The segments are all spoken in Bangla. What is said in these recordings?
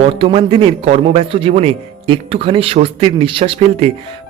বর্তমান দিনের কর্মব্যস্ত জীবনে একটুখানি স্বস্তির নিঃশ্বাস ফেলতে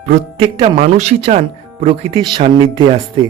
প্রত্যেকটা মানুষই চান প্রকৃতির সান্নিধ্যে আসতে।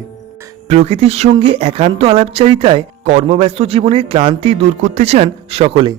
প্রকৃতির সঙ্গে একান্ত আলাপচারিতায় কর্মব্যস্ত জীবনের ক্লান্তি দূর করতে চান সকলে।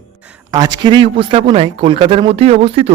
আজকের এই উপস্থাপনায় কলকাতার মধ্যেই অবস্থিত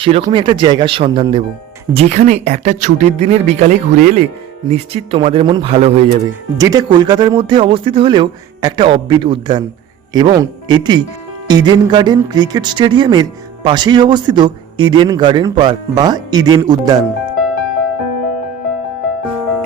সেরকমই একটা জায়গার সন্ধান দেব, যেখানে একটা ছুটির দিনের বিকালে ঘুরে এলে নিশ্চিত তোমাদের মন ভালো হয়ে যাবে। যেটা কলকাতার মধ্যে অবস্থিত হলেও একটা অফবিট উদ্যান, এবং এটি ইডেন গার্ডেন ক্রিকেট স্টেডিয়ামের পাশেই অবস্থিত ইডেন গার্ডেন পার্ক বা ইডেন উদ্যান।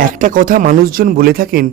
একটা কথা মানুষজন বলে থাকেন,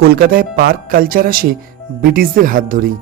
কলকাতায় পার্ক কালচার আসে ব্রিটিশদের হাত ধরেই।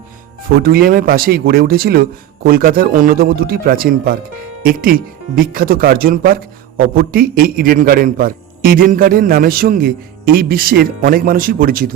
ফোর্ট উইলিয়ামের পাশেই গড়ে উঠেছিল কলকাতার অন্যতম দুটি প্রাচীন পার্ক, একটি বিখ্যাত কার্জন পার্ক, অপরটি এই Eden garden park. Eden garden নামের সঙ্গে এই বিশ্বের অনেক মানুষই পরিচিত,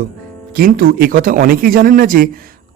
কিন্তু একথা অনেকেই জানেন না যে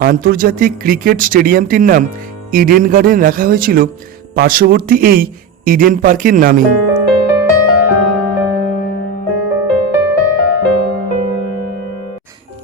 আন্তর্জাতিক ক্রিকেট স্টেডিয়ামটির নাম ইডেন গার্ডেন রাখা হয়েছিল পার্শ্ববর্তী এই ইডেন পার্কের নামেই।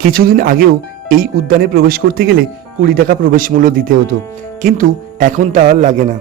কিছুদিন আগেও এই উদ্যানে প্রবেশ করতে গেলে 20 টাকা প্রবেশ মূল্য দিতে হতো, কিন্তু এখন তা আর লাগে না।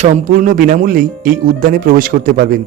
সম্পূর্ণ বিনামূল্যেই এই উদ্যানে প্রবেশ করতে পারবেন,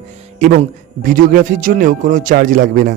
এবং ভিডিওগ্রাফির জন্যও কোনো চার্জ লাগবে না,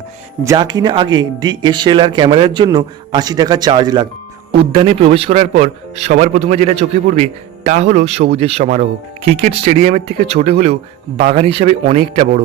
যা কিনা আগে DSLR ক্যামেরার জন্য 80 টাকা চার্জ লাগবে। উদ্যানে প্রবেশ করার পর সবার প্রথমে যেটা চোখে পড়বে তা হলো সবুজের সমারোহ। ক্রিকেট স্টেডিয়ামের থেকে ছোট হলেও বাগান হিসাবে অনেকটা বড়,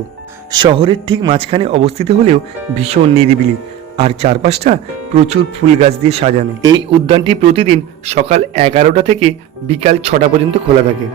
শহরের ঠিক মাঝখানে অবস্থিত হলেও ভীষণ নিরিবিলি, আর চারপাশটা প্রচুর ফুল গাছ দিয়ে সাজানো। এই উদ্যানটি প্রতিদিন সকাল 11টা থেকে বিকাল 6টা পর্যন্ত খোলা থাকে।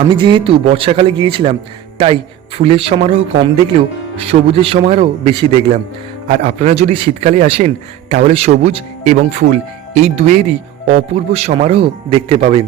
আমি যেহেতু বর্ষাকালে গিয়েছিলাম, তাই ফুলের সমারোহ কম দেখলেও সবুজের সমারোহ বেশি দেখলাম। আর আপনারা যদি শীতকালে আসেন তাহলে সবুজ এবং ফুল এই দুয়েরই অপূর্ব সমারোহ দেখতে পাবেন।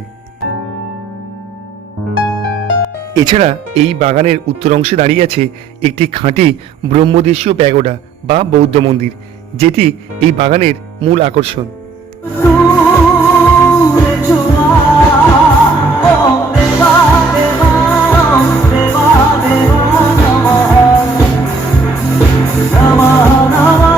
এছাড়া এই বাগানের উত্তর অংশে দাঁড়িয়ে আছে একটি খাঁটি ব্রহ্মদেশীয় প্যাগোডা বা বৌদ্ধ মন্দির, যেটি এই বাগানের মূল আকর্ষণ।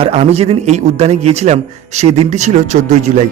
আর আমি যেদিন এই উদ্যানে গিয়েছিলাম সেদিনটি ছিল 14ই জুলাই।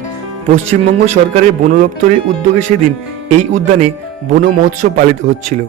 পশ্চিমবঙ্গ সরকারের বন দপ্তরের উদ্যোগে সেদিন এই উদ্যানে বন মহোৎসব পালিত হচ্ছিল।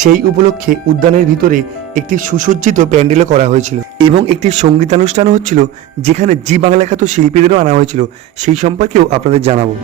সেই উপলক্ষে উদ্যানের ভিতরে একটি সুসজ্জিত প্যান্ডেলও করা হয়েছিল, এবং একটি সঙ্গীতানুষ্ঠানও হচ্ছিল, যেখানে জি বাংলা খ্যাত শিল্পীদেরও আনা হয়েছিল। সেই সম্পর্কেও আপনাদের জানাবো।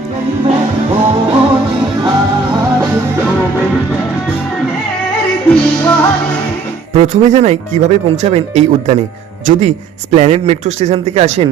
প্রথমে জানাই কিভাবে পৌঁছাবেন এই উদ্যানে। যদি স্প্ল্যানেড মেট্রো স্টেশন থেকে আসেন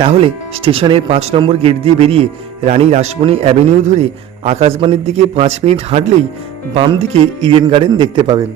তাহলে স্টেশনের 5 নম্বর গেট দিয়ে বেরিয়ে রানী রাসমণি অ্যাভিনিউ ধরে আকাশবাণীর দিকে 5 মিনিট হাঁটলেই বাম দিকে ইডেন গার্ডেন দেখতে পাবেন,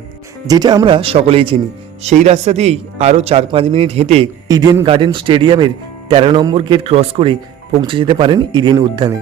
যেটা আমরা সকলেই চিনি। সেই রাস্তা দিয়েই আরও 4-5 মিনিট হেঁটে ইডেন গার্ডেন স্টেডিয়ামের 13 নম্বর গেট ক্রস করে পৌঁছে যেতে পারেন ইডেন উদ্যানে।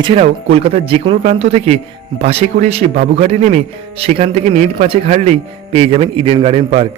এছাড়াও কলকাতার যে কোনো প্রান্ত থেকে বাসে করে এসে বাবুঘাটে নেমে সেখান থেকে মিনিট 5 হাঁটলেই পেয়ে যাবেন ইডেন গার্ডেন পার্ক।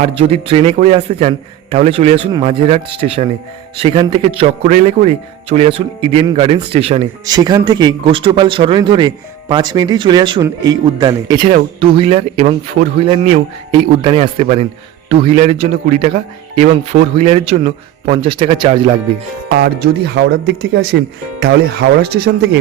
আর যদি ট্রেনে করে আসতে চান তাহলে চলে আসুন মাঝেরহাট স্টেশনে, সেখান থেকে চক্র রেলে করে চলে আসুন ইডেন গার্ডেন স্টেশনে, সেখান থেকে গোষ্ঠপাল সরণি ধরে 5 মিনিটেই চলে আসুন এই উদ্যানে। এছাড়াও 2 হুইলার এবং 4 হুইলার নিয়েও এই উদ্যানে আসতে পারেন। 2 হুইলারের জন্য 20 টাকা এবং 4 হুইলারের জন্য 50 টাকা চার্জ লাগবে। আর যদি হাওড়ার দিক থেকে আসেন তাহলে হাওড়া স্টেশন থেকে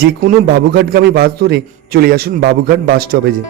যে কোনো বাবুঘাটগামী বাস ধরে চলে আসুন বাবুঘাট বাস স্টপেজে।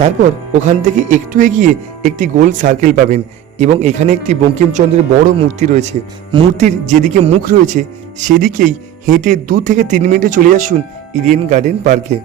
তারপর ওখান থেকে একটু এগিয়ে একটি গোল সার্কেল পাবেন, এবং এখানে একটি বঙ্কিমচন্দ্রের বড় মূর্তি রয়েছে। মূর্তির যেদিকে মুখ রয়েছে সেদিকেই হেঁটে 2 থেকে 3 মিনিটে চলে আসুন ইডেন গার্ডেন পার্কে।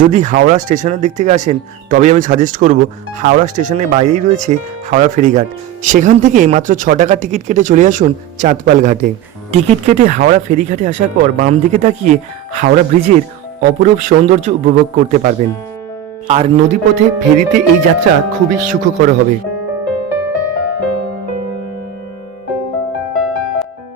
যদি হাওড়া স্টেশনের দিক থেকে আসেন তবে আমি সাজেস্ট করব হাওড়া স্টেশনের বাইরেই রয়েছে হাওড়া ফেরিঘাট, সেখান থেকে মাত্র 6 টাকার টিকিট কেটে চলে আসুন চাঁদপাল ঘাটে। টিকিট কেটে হাওড়া ফেরিঘাটে আসার পর বাম দিকে তাকিয়ে হাওড়া ব্রিজের অপরূপ সৌন্দর্য উপভোগ করতে পারবেন। আর নদীপথে ফেরিতে এই যাত্রা খুবই সুখকর হবে।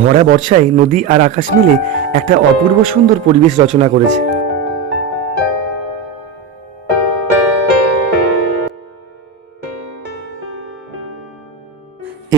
ভরা বর্ষায় নদী আর আকাশ মিলে একটা অপূর্ব সুন্দর পরিবেশ রচনা করেছে।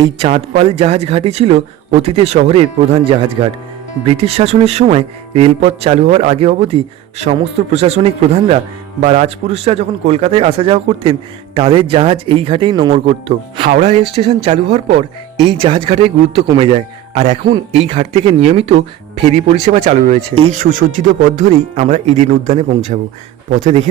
এই চাঁদপাল জাহাজ ঘাটই ছিল অতীতে শহরের প্রধান জাহাজ ঘাট। ব্রিটিশ শাসনের সময় রেলপথ চালু হওয়ার আগে অবধি সমস্ত প্রশাসনিক প্রধানরা বা রাজপুরুষরা যখন কলকাতায় আসা যাওয়া করতেন তাদের জাহাজ এই ঘাটেই নোঙর করত। হাওড়া রেল স্টেশন চালু হওয়ার পর এই জাহাজ ঘাটের গুরুত্ব কমে যায়, আর এখন এই ঘাট থেকে নিয়মিত ফেরি পরিষেবা চালু রয়েছে। এই সুসজ্জিত পথ ধরেই আমরা ইডেন উদ্যানে পৌঁছাবো। পথে দেখে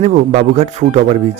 নেব বাবুঘাট ফুট ওভারব্রিজ।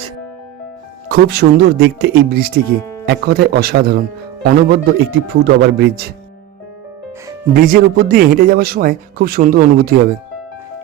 খুব সুন্দর দেখতে এই ব্রিজটিকে, এক কথায় অসাধারণ, অনবদ্য একটি ফুট ওভারব্রিজ। ব্রিজের উপর দিয়ে হেঁটে যাওয়ার সময় খুব সুন্দর অনুভূতি হবে।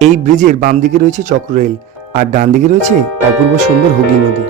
এই ব্রিজের বাম দিকে রয়েছে চক্র রেল, আর ডান দিকে রয়েছে অপূর্ব সুন্দর হুগলি নদী।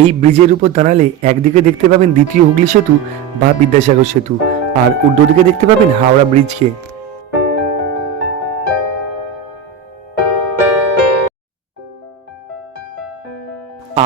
এই ব্রিজের উপর দাঁড়ালে একদিকে দেখতে পাবেন দ্বিতীয় হুগলি সেতু বা বিদ্যাসাগর সেতু, আর উল্টো দিকে দেখতে পাবেন হাওড়া ব্রিজকে।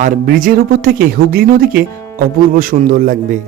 আর ব্রিজের উপর থেকে হুগলি নদীকে অপূর্ব সুন্দর লাগবে।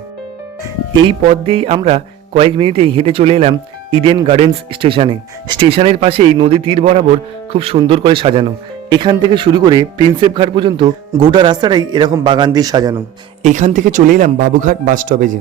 এই পথ দিয়েই আমরা কয়েক মিনিটেই হেঁটে চলে এলাম ইডেন গার্ডেন্স স্টেশনে। স্টেশনের পাশেই নদী তীর বরাবর খুব সুন্দর করে সাজানো। এখান থেকে শুরু করে প্রিন্সেপ ঘাট পর্যন্ত গোটা রাস্তাটাই এরকম বাগান দিয়ে সাজানো। এখান থেকে চলে এলাম বাবুঘাট বাস স্টপেজে।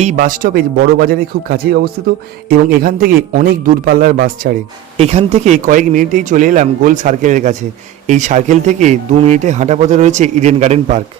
এই বাস স্টপেজ বড় বাজারের খুব কাছেই অবস্থিত এবং এখান থেকে অনেক দূরপাল্লার বাস ছাড়ে। এখান থেকে কয়েক মিনিটেই চলে এলাম গোল সার্কেলের কাছে। এই সার্কেল থেকে 2 মিনিটে হাঁটা পথে রয়েছে ইডেন গার্ডেন পার্ক।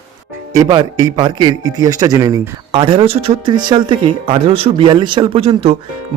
এবার এই পার্কের ইতিহাসটা জেনে নিন। 1836 সাল থেকে 1842 সাল পর্যন্ত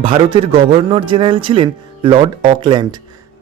ভারতের গভর্নর জেনারেল ছিলেন লর্ড অকল্যান্ড।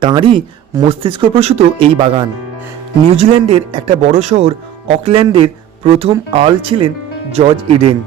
তাঁরই মস্তিষ্কপ্রসূত এই বাগান। নিউজিল্যান্ডের একটা বড় শহর অকল্যান্ডের প্রথম আর্ল ছিলেন জর্জ ইডেন।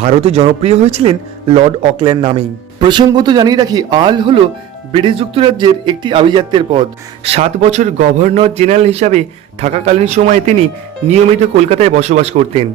ভারতে জনপ্রিয় হয়েছিলেন লর্ড অকল্যান্ড নামেই। প্রসঙ্গত জানিয়ে রাখি, আর্ল হলো ব্রিটিশ যুক্তরাজ্যের একটি আভিজাত্যের পদ। 7 বছর গভর্নর জেনারেল হিসাবে থাকাকালীন সময়ে তিনি নিয়মিত কলকাতায় বসবাস করতেন।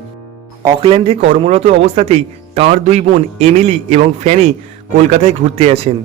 অকল্যান্ডে কর্মরত অবস্থাতেই তাঁর 2 বোন এমিলি এবং ফ্যানি কলকাতায় ঘুরতে আসেন।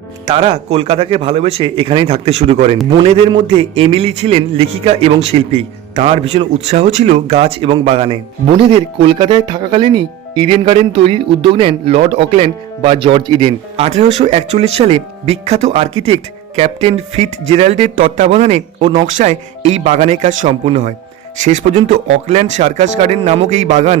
তারা কলকাতাকে ভালোবেসে এখানেই থাকতে শুরু করেন। বোনেদের মধ্যে এমিলি ছিলেন লেখিকা এবং শিল্পী। তাঁর ভীষণ উৎসাহ ছিল গাছ এবং বাগানে। বোনেদের কলকাতায় থাকাকালীনই ইডেন গার্ডেন তৈরির উদ্যোগ নেন লর্ড অকল্যান্ড বা জর্জ ইডেন। 1841 সালে বিখ্যাত আর্কিটেক্ট ক্যাপ্টেন ফিট জেরাল্ডের তত্ত্বাবধানে ও নকশায় এই বাগানের কাজ সম্পূর্ণ হয়। শেষ পর্যন্ত অকল্যান্ড সার্কাস গার্ডেন নামক এই বাগান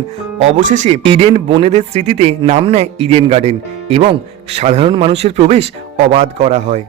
অবশেষে ইডেন বোনেদের স্মৃতিতে নাম নেয় ইডেন গার্ডেন এবং সাধারণ মানুষের প্রবেশ অবাধ করা হয়।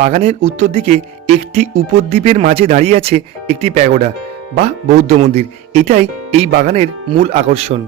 বাগানের উত্তর দিকে একটি উপদ্বীপের মাঝে দাঁড়িয়ে আছে একটি প্যাগোডা বা বৌদ্ধ মন্দির। এটাই এই বাগানের মূল আকর্ষণ।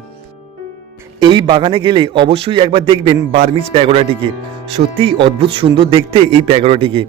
এই বাগানে গেলে অবশ্যই একবার দেখবেন বার্মিজ প্যাগোডাটিকে। সত্যিই অদ্ভুত সুন্দর দেখতে এই প্যাগোডাটিকে।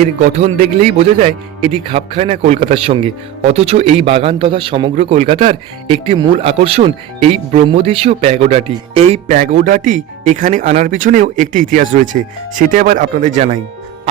এর গঠন দেখলেই বোঝা যায় এটি খাপ খায় না কলকাতার সঙ্গে, অথচ এই বাগান তথা সমগ্র কলকাতার একটি মূল আকর্ষণ এই ব্রহ্মদেশীয় প্যাগোডাটি। এই প্যাগোডাটি এখানে আনার পিছনেও একটি ইতিহাস রয়েছে, সেটা আবার আপনাদের জানাই।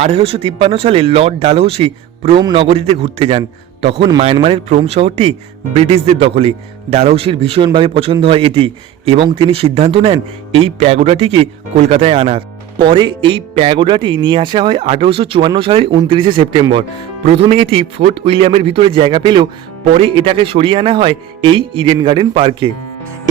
1853 সালে লর্ড ডালহৌসি প্রোম নগরীতে ঘুরতে যান। তখন মায়ানমারের প্রোম শহরটি ব্রিটিশদের দখলে। ডালহৌসির ভীষণভাবে পছন্দ হয় এটি এবং তিনি সিদ্ধান্ত নেন এই প্যাগোডাটিকে কলকাতায় আনার। পরে এই প্যাগোডাটি নিয়ে আসা হয় 1854 সালের 29শে সেপ্টেম্বর। প্রথমে এটি ফোর্ট উইলিয়ামের ভিতরে জায়গা পেলেও পরে এটাকে সরিয়ে আনা হয় এই ইডেন গার্ডেন পার্কে।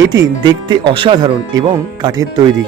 এটি দেখতে অসাধারণ এবং কাঠের তৈরি।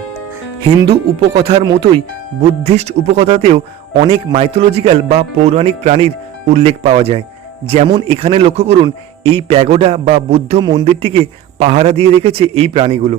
হিন্দু উপকথার মতোই বুদ্ধিস্ট উপকথাতেও অনেক মাইথোলজিক্যাল বা পৌরাণিক প্রাণীর উল্লেখ পাওয়া যায়। যেমন এখানে লক্ষ্য করুন, এই প্যাগোডা বা বুদ্ধ মন্দিরটিকে পাহারা দিয়ে রেখেছে এই প্রাণীগুলো,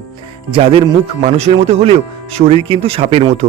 যাদের মুখ মানুষের মতো হলেও শরীর কিন্তু সাপের মতো।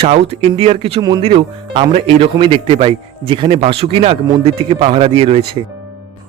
সাউথ ইন্ডিয়ার কিছু মন্দিরেও আমরা এইরকমই দেখতে পাই, যেখানে বাসুকি নাগ মন্দিরটিকে পাহারা দিয়ে রয়েছে।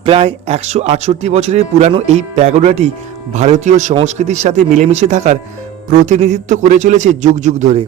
প্রায় 168 বছরের পুরানো এই প্যাগোডাটি ভারতীয় সংস্কৃতির সাথে মিলেমিশে থাকার প্রতিনিধিত্ব করে চলেছে যুগ যুগ ধরে।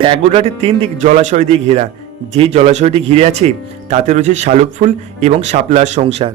প্যাগোডাটির 3 দিক জলাশয় দিয়ে ঘেরা। যে জলাশয়টি ঘিরে আছে তাতে রয়েছে শালুক ফুল এবং শাপলার সংসার।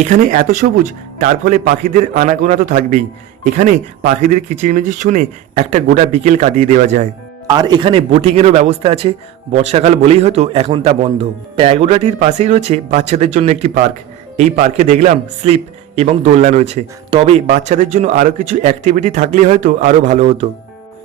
এখানে এত সবুজ, তার ফলে পাখিদের আনাগোনা তো থাকবেই। এখানে পাখিদের কিচিরমিচির শুনে একটা গোটা বিকেল কাটিয়ে দেওয়া যায়। আর এখানে বোটিংয়েরও ব্যবস্থা আছে। বর্ষাকাল বলেই হয়তো এখন তা বন্ধ। প্যাগোডাটির পাশেই রয়েছে বাচ্চাদের জন্য একটি পার্ক। এই পার্কে দেখলাম স্লিপ এবং দোলনা রয়েছে, তবে বাচ্চাদের জন্য আরও কিছু অ্যাক্টিভিটি থাকলে হয়তো আরও ভালো হতো।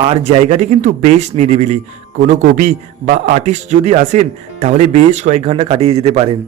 আর জায়গাটি কিন্তু বেশ নিরিবিলি। কোনো কবি বা আর্টিস্ট যদি আসেন তাহলে বেশ কয়েক ঘন্টা কাটিয়ে যেতে পারেন।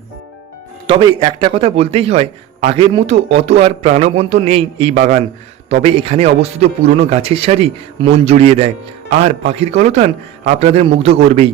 তবে একটা কথা বলতেই হয়, আগের মতো অত আর প্রাণবন্ত নেই এই বাগান। তবে এখানে অবস্থিত পুরনো গাছের সারি মন জুড়িয়ে দেয়, আর পাখির কলতান আপনাদের মুগ্ধ করবেই।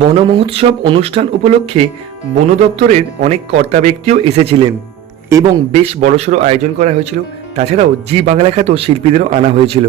বন মহোৎসব অনুষ্ঠান উপলক্ষে বন দপ্তরের অনেক কর্তা ব্যক্তিও এসেছিলেন। এবং বেশ বড়সড় আয়োজন করা হয়েছিল। তাছাড়াও জি বাংলা খ্যাত শিল্পীদেরও আনা হয়েছিল।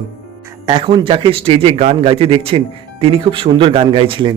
এখন যাকে স্টেজে গান গাইতে দেখছেন তিনি খুব সুন্দর গান গাইছিলেন।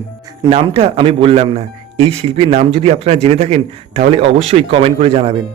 নামটা আমি বললাম না, এই শিল্পীর নাম যদি আপনারা জেনে থাকেন তাহলে অবশ্যই কমেন্ট করে জানাবেন।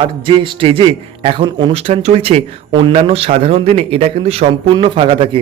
আর যে স্টেজে এখন অনুষ্ঠান চলছে, অন্যান্য সাধারণ দিনে এটা কিন্তু সম্পূর্ণ ফাঁকা থাকে।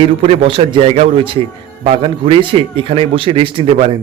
এর উপরে বসার জায়গাও রয়েছে, বাগান ঘুরে এসে এখানে বসে রেস্ট নিতে পারেন।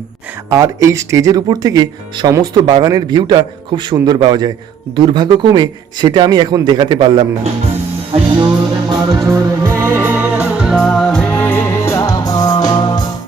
আর এই স্টেজের উপর থেকে সমস্ত বাগানের ভিউটা খুব সুন্দর পাওয়া যায়। দুর্ভাগ্যক্রমে সেটা আমি এখন দেখাতে পারলাম না।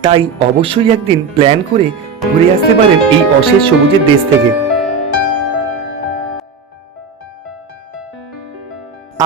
তাই অবশ্যই একদিন প্ল্যান করে ঘুরে আসতে পারেন এই অশেষ সবুজের দেশ থেকে।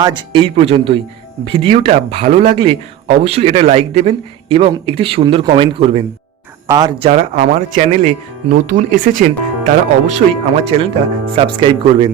আজ এই পর্যন্তই। ভিডিওটা ভালো লাগলে অবশ্যই এটা লাইক দেবেন এবং একটি সুন্দর কমেন্ট করবেন। আর যারা আমার চ্যানেলে নতুন এসেছেন তারা অবশ্যই আমার চ্যানেলটা সাবস্ক্রাইব করবেন।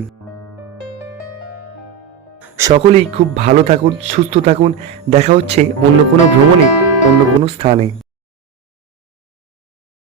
সকলেই খুব ভালো থাকুন, সুস্থ থাকুন। দেখা হচ্ছে অন্য কোনো ভ্রমণে, অন্য কোনো স্থানে।